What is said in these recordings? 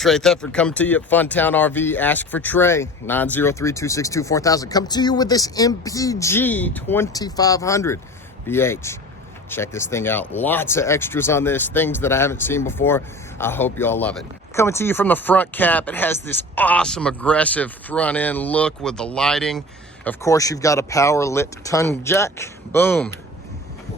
Trey Thetford coming to you at Funtown RV. Ask for Trey, 903-262-4000. Come to you with this MPG 2500 BH. Check this thing out. Lots of extras on this, things that I haven't seen before. I hope y'all love it. Coming to you from the front cap, it has this awesome, aggressive front end look with the lighting. Of course, you've got a power lit tongue jack. Boom.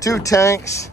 2 tanks.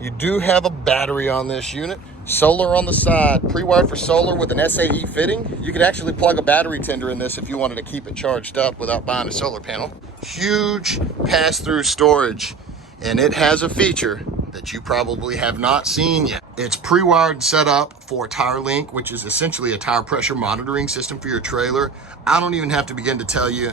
You do have a battery on this unit. Solar on the side, pre-wired for solar with an SAE fitting. You could actually plug a battery tender in this if you wanted to keep it charged up without buying a solar panel. Huge pass-through storage, and it has a feature that you probably have not seen yet. It's pre-wired set up for Tire Link, which is essentially a tire pressure monitoring system for your trailer. I don't even have to begin to tell you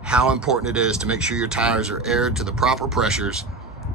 how important it is to make sure your tires are aired to the proper pressures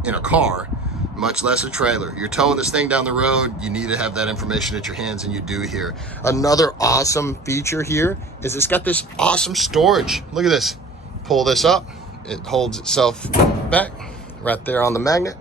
in a car, much less a trailer. You're towing this thing down the road, you need to have that information at your hands, and you do here. Another awesome feature here is it's got this awesome storage. Look at this. Pull this up, it holds itself back right there on the magnet.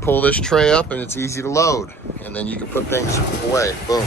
Pull this tray up and it's easy to load, and then you can put things away. Boom.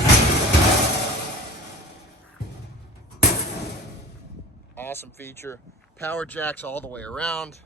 Awesome feature. Power jacks all the way around.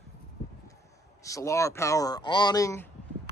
Solar power awning.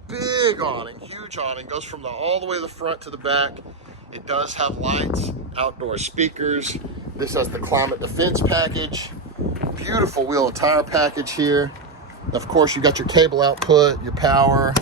Big awning, huge awning. Goes from all the way to the front to the back. It does have lights, outdoor speakers. This has the climate defense package. Beautiful wheel and tire package here. Of course, you got your cable output, your power,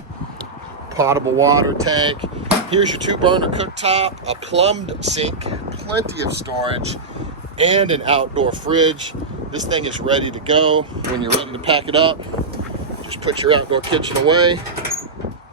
potable water tank. Here's your 2-burner cooktop, a plumbed sink, plenty of storage, and an outdoor fridge. This thing is ready to go. When you're ready to pack it up, just put your outdoor kitchen away,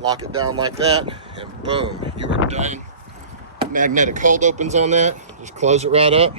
lock it down like that, and boom, you are done. Magnetic hold opens on that. Just close it right up.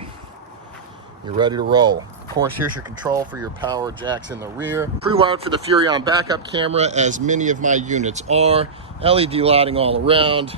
You're ready to roll. Of course, here's your control for your power jacks in the rear. Pre-wired for the Furrion backup camera, as many of my units are. LED lighting all around.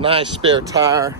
Nice spare tire.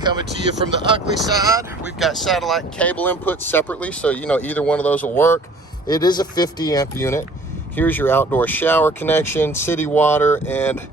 Coming to you from the ugly side, we've got satellite and cable inputs separately, so you know either one of those will work. It is a 50 amp unit. Here's your outdoor shower connection, city water, and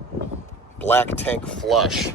black tank flush.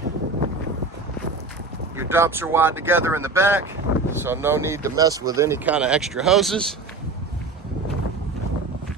Your dumps are wide together in the back, so no need to mess with any kind of extra hoses.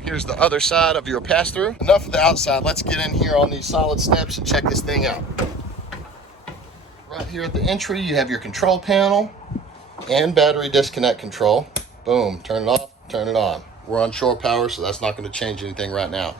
Here's the other side of your pass-through. Enough of the outside, let's get in here on these solid steps and check this thing out. Right here at the entry, you have your control panel and battery disconnect control. Boom, turn it off, turn it on. We're on shore power, so that's not going to change anything right now.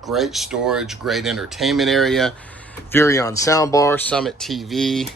Great storage, great entertainment area. Furrion soundbar, Summit TV.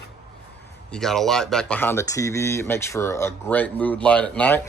You got a light back behind the TV. It makes for a great mood light at night.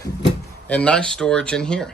And nice storage in here.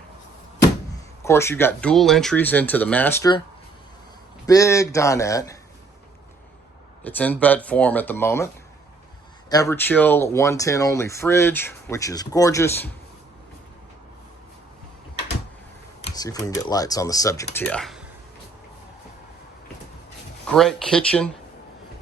Of course, you've got dual entries into the master. Big dinette. It's in bed form at the moment. Everchill 110 only fridge, which is gorgeous. Let's see if we can get lights on the subject here. Great kitchen,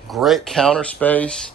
great counter space,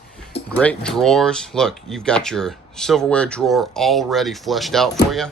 great drawers. Look, you've got your silverware drawer already fleshed out for you.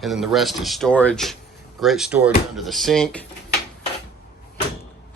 And then the rest is storage. Great storage under the sink.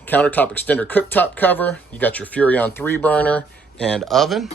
Countertop extender cooktop cover. You got your Furrion 3-burner and oven.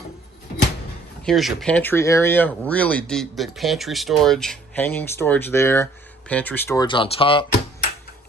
Here's your pantry area. Really deep, big pantry storage. Hanging storage there. Pantry storage on top.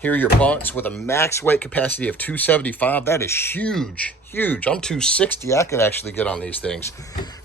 Here are your bunks with a max weight capacity of 275. That is huge, huge. I'm 260. I could actually get on these things.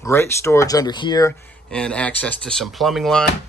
Great storage under here and access to some plumbing line.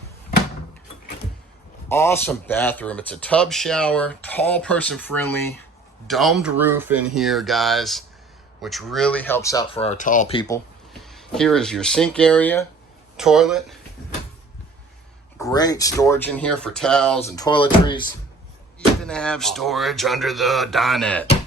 Awesome bathroom. It's a tub shower, tall person friendly. Domed roof in here, guys, which really helps out for our tall people. Here is your sink area, toilet. Great storage in here for towels and toiletries. Even have storage under the dinette.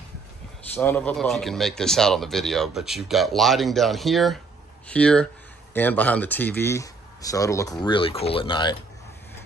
Son of a bun. I don't know if you can make this out on the video, but you've got lighting down here, here, and behind the TV, so it'll look really cool at night.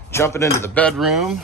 Jumping into the bedroom.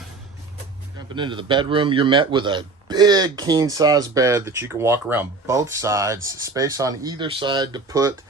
You're met with a big king size bed that you can walk around both sides. Space on either side to put,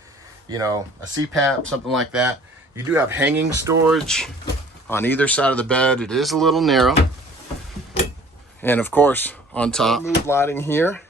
you know, a CPAP, something like that. You do have hanging storage on either side of the bed. It is a little narrow. And of course, on top. Mood lighting here.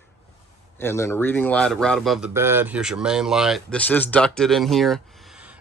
And then a reading light right above the bed. Here's your main light. This is ducted in here.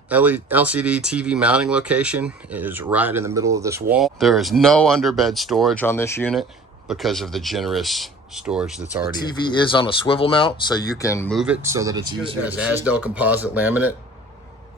LCD TV mounting location is right in the middle of this wall. There is no underbed storage on this unit because of the generous storage that's already in. The TV is on a swivel mount, so you can move it so that it's easier. It has Asdel composite laminate,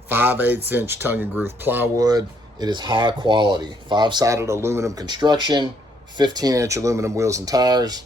5/8 inch tongue and groove plywood. It is high quality, 5-sided aluminum construction, 15-inch aluminum wheels and tires.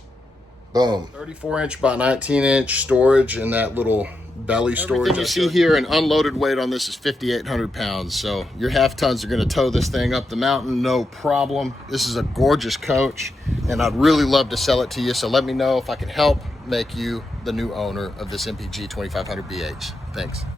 Boom. 34-inch by 19-inch storage in that little belly storage. Everything you see here, an unloaded weight on this is 5,800 pounds. So your half tons are going to tow this thing up the mountain, no problem. This is a gorgeous coach, and I'd really love to sell it to you. So let me know if I can help make you the new owner of this MPG 2500 BH. Thanks.